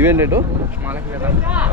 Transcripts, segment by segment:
ಇವೇನು ರೇಟು?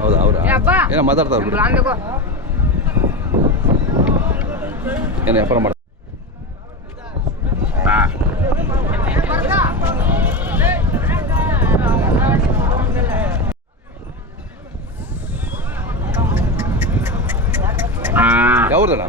ಹೌದಾ ಅವರಾ ಏನೋ ಮಾತಾಡ್ತಾರೆ ಬಿಡಿ. ಏನು ವ್ಯಾಪಾರ ಮಾಡ್ತಾರೆ? ಯಾವ್ದಣ್ಣ?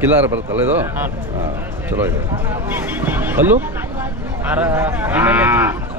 ಕಿಲಾರ ಬರುತ್ತಲ್ಲ ಇದು? ಹಾಂ ಚಲೋ ಇದೆ. ಅಲ್ಲೂ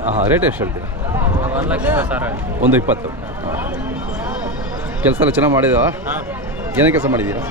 ಹಾಂ ರೇಟ್ ಎಷ್ಟು ಹೇಳ್ತೀರಾ? 1,20,000. ಕೆಲಸ ಎಲ್ಲ ಚೆನ್ನಾಗಿ ಮಾಡಿದಾವ? ಏನೇ ಕೆಲಸ ಮಾಡಿದ್ದೀರಾ?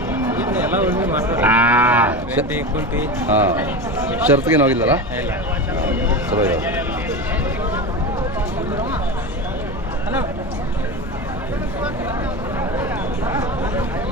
ಹಾಂ ಶರ್ತ್ಗೇನು ಹೋಗಿಲ್ಲಲ್ಲ? ಚಲೋ ಇದೆ.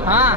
ಹಾಂ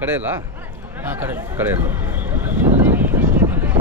ಕಡೆ ಇಲ್ಲ? ಹಾಂ ಕಡೆ ಇಲ್ಲ.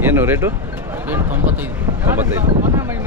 ಏನು ರೇಟು? 95.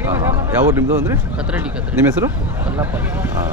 ಹಾಂ ಯಾವ ಊರು ನಿಮ್ಮದು ಅಂದರೆ? ಕತ್ರೆಡ್ಡಿ. ನಿಮ್ಮ ಹೆಸರು? ಕಲ್ಲಪ್ಪ. ಹಾಂ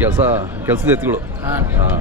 ಕೆಲಸದ ಎತ್ತುಗಳು. ಹಾಂ ಹಾಂ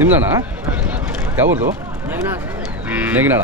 ನಿಮ್ದಣ್ಣ? ಯಾವ್ದು? ನೆಗಿನಾಳ.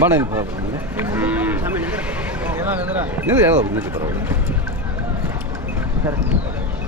ಬಾಣ ನಿಂದು ಯಾವ್ದು ನಿಂತು ಪರವಾಗಿಲ್ಲ.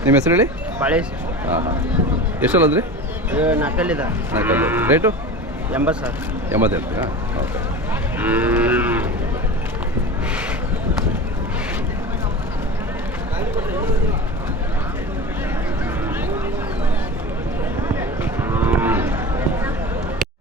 ನಿಮ್ಮ ಹೆಸರು ಹೇಳಿ? ಬಾಳೇಶ್. ಹಾಂ ಹಾಂ ಎಷ್ಟಲ್ಲಂದ್ರಿ? 4 ರೇಟು? 80,000. 80 ಹೇಳ್ತೀರಾ? ಓಕೆ.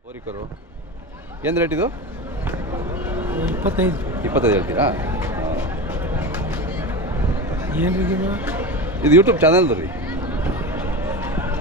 ಓರಿಕರು ಏನು ರೇಟ್ ಇದು? 25 ಹೇಳ್ತೀರಾ? ಏನು ಇದು ಯೂಟ್ಯೂಬ್ ಚಾನಲ್ದು ರೀ,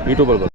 ಯೂಟ್ಯೂಬಲ್ಲಿ ಬರ್ತದೆ.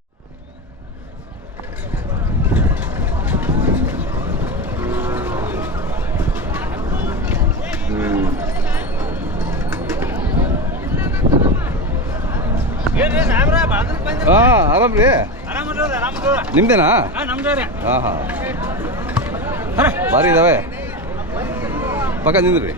ಹಾಂ ಆರಾಮ್ ರೀ. ನಿಮ್ದೇನಾ? ಹಾಂ ಹಾಂ ಭಾರಿ ಇದ್ದಾವೆ. ಪಕ್ಕ ನಿಂದ್ರಿ.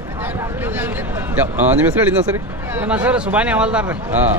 ನಿಮ್ಮ ಹೆಸರು ಹೇಳಿ ಇನ್ನೊಂದು ಸರಿ. ನಮ್ಮ ಹೆಸರು ಸುಬಾನಿ ಹವಾಲ್ದಾರ್ ರೀ. ಹಾಂ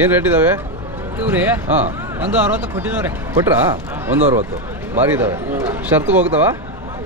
ಏನು ರೇಟ್ ಇದ್ದಾವೆ ಇವು ರೀ? ಹಾಂ 160 ಕೊಟ್ಟಿದ್ದೀವಿ ರೀ. ಕೊಟ್ರಾ? 160 ಭಾರಿ ಇದ್ದಾವೆ. ಶರ್ತ್ಗೆ ಹೋಗ್ತಾವ?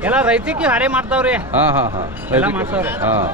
ಎಲ್ಲ ರೈತಕ್ಕೆ ಹಾಡೆ ಮಾಡ್ತಾವ್ರಿ. ಹಾಂ ಹಾಂ ಹಾಂ ಎಲ್ಲ ಮಾಡ್ತಾವ್ರಿ. ಹಾಂ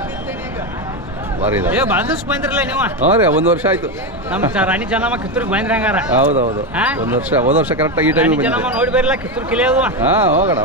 ಭಾರಿ ಇದಾವೆ. ಭಾಳ ದಿವ್ಸ ಬಂದಿರಲ್ಲ ನೀವು? ಹಾಂ ರೀ 1 ವರ್ಷ ಆಯಿತು. ನಮ್ಮ ರಾಣಿ ಚೆನ್ನಮ್ಮ ಕಿತ್ತೂರಿಗೆ ಬಂದ್ರಿ ಹಂಗಾರ? ಹೌದೌದು 1 ವರ್ಷ. ಹೋದ ವರ್ಷ ಕರೆಕ್ಟಾಗಿ ಈ ಟೈಮಿಗೆ ರಾಣಿ ಬಂದಿದೆ. ಚೆನ್ನಮ್ಮ ನೋಡಿ ಬರಲ್ಲ ಕಿತ್ತೂರು ಕಿಲಿಯೋದು. ಹಾಂ ಹೋಗೋಣ.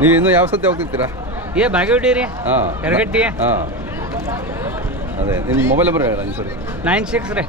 ನೀವು ಇನ್ನೂ ಯಾವ ಸತಿ ಹೋಗ್ತಿರ್ತೀರಾ? ಬಾಗೇವಾಡಿ ರೀ, ಹಾಂ ಎರಗಟ್ಟಿ. ಹಾಂ ಅದೇ ನಿಮ್ಮ ಮೊಬೈಲ್ ನಂಬರ್ ಹೇಳ ಸರಿ. 96 ರೀ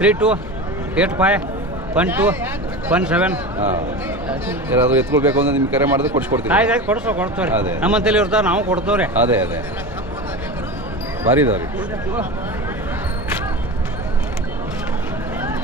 32851217. ಹಾಂ ಯಾರಾದರೂ ಎತ್ಕೊಳ್ಬೇಕು ಅಂದ್ರೆ ನಿಮ್ಗೆ ಕರೆ ಮಾಡಿದ್ರೆ ಕೊಡ್ಸ್ಕೊಡ್ತೀವಿ. ಆಯ್ತು ಕೊಡ್ತೀವಿ. ಅದೇ ನಮ್ಮಂತಲ್ಲಿ ಇರ್ತಾವೆ, ನಾವು ಕೊಡ್ತೇವ್ರಿ. ಅದೇ ಭಾರಿ ಇದಾವೆ ರೀ.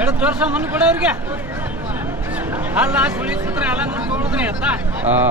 ಎರಡು ವರ್ಷ ಮಣ್ಣು ಕೊಡೋರಿಗೆ ಅಲ್ಲ ಸುಳಿಸಿದ್ರೆ ಎಲ್ಲ ನೋಡ್ಕೊಳ್ರಿ ಅಂತ. ಹಾಂ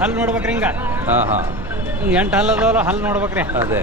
ಹಲ್ಲು ನೋಡ್ಬೇಕ್ರಿ ಹಿಂಗ. ಹಾಂ ಹಾಂ 8 ಹಲ್ಲು ಅದಾವಲ್ಲ, ಹಲ್ಲು ನೋಡ್ಬೇಕ್ರಿ. ಅದೇ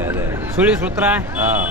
ಸುಳಿ ಸೂತ್ರ. ಹಾಂ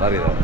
ಭಾರಿ ಇದಾವೆ.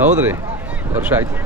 ಹೌದು ರೀ ವರ್ಷ ಆಯ್ತು.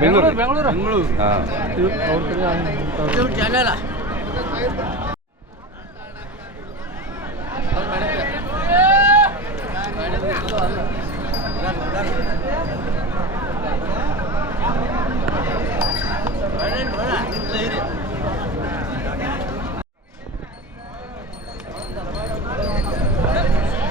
ಬೆಂಗಳೂರು. ಹಾಂ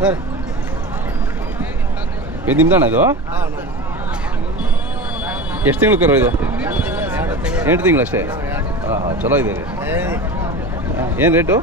ಸರ್ ಇದು ನಿಮ್ದಣ್ಣ ಇದು ಎಷ್ಟು ತಿಂಗಳು ಕರು ಇದು 8 ತಿಂಗಳು ಅಷ್ಟೇ ಹಾಂ ಹಾಂ ಚಲೋ ಇದೆ ರೀ ಏನು ರೇಟು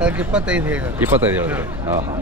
ಅದಕ್ಕೆ 25 ಹೇಳಿ 25 ಹೇಳಿದ್ರಿ ಹಾಂ ಹಾಂ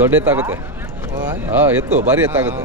ದೊಡ್ಡ ಎತ್ತಾಗುತ್ತೆ ಹಾಂ ಎತ್ತು ಭಾರಿ ಎತ್ತಾಗುತ್ತೆ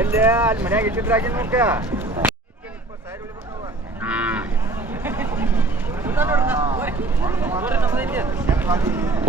ಎಲ್ಲಿ ಅಲ್ಲಿ ಮನ್ಯಾಗ ಇಟ್ಟಿದ್ರಾಗಿ ನೋಡ್ಕ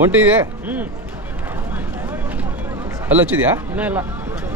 ಒಂಟಿ ಇದೆ ಅಲ್ಲ ಹಚ್ಚಿದ್ಯಾ ಇನ್ನೂ ಇಲ್ಲ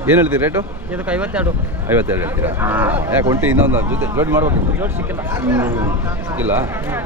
ಏನು ಹೇಳ್ತೀರಿ ರೇಟು ಇದಕ್ಕೆ 52 52 ಹೇಳ್ತೀರಾ ಯಾಕೆ ಒಂಟಿ ಇನ್ನೊಂದು ಜೊತೆ ಜೋಡಿ ಮಾಡ್ಬೇಕು ಜೋಡಿ ಸಿಕ್ಕಿಲ್ಲ ಇಲ್ಲ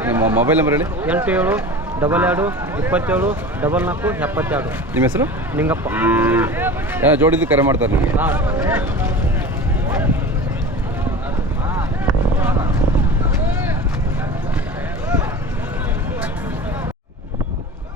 ನಿಮ್ಮ ಮೊಬೈಲ್ ನಂಬರ್ ಹೇಳಿ 87 22 27 44 72 ನಿಮ್ಮ ಹೆಸರು ನಿಂಗಪ್ಪ ಏನೋ ಜೋಡಿದ್ದು ಕರೆ ಮಾಡ್ತಾರೆ ನಿಮಗೆ ಹಾಂ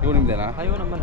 ಇವು ನಿಮ್ದೇನಾ ಅಯ್ಯೋ ನಮ್ಮ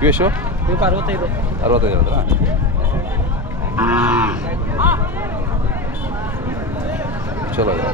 ಇವು ಎಷ್ಟು ಇವಕ್ಕೆ 65 65 ಹೇಳಿದ್ರಾ ಚಲೋ ಇದೆ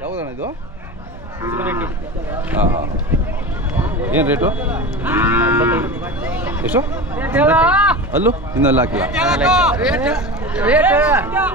ಯಾವುದಣ್ಣ ಇದು ಹಾಂ ಹಾಂ ಏನು ರೇಟು ಎಷ್ಟು ಅಲ್ಲೂ ಇನ್ನೆಲ್ಲ ಹಾಕಿಲ್ಲ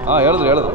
ಹಾಂ ಹೇಳಿದ್ರು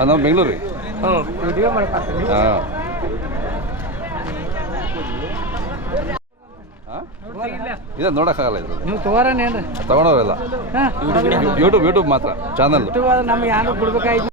ನಾವು ಬೆಂಗಳೂರು ರೀ ಹಾಂ ಇದೆ ನೋಡೋಕ್ಕಾಗಲ್ಲ ಇದು ನೀವು ತಗೋರೇನ್ರಿ ತಗೊಂಡವ್ರೆಲ್ಲ ಯೂಟ್ಯೂಬ್ ಮಾತ್ರ ಚಾನಲ್ ನಮ್ಗೆ ಯಾರು ಬಿಡ್ಬೇಕಾಯ್ತು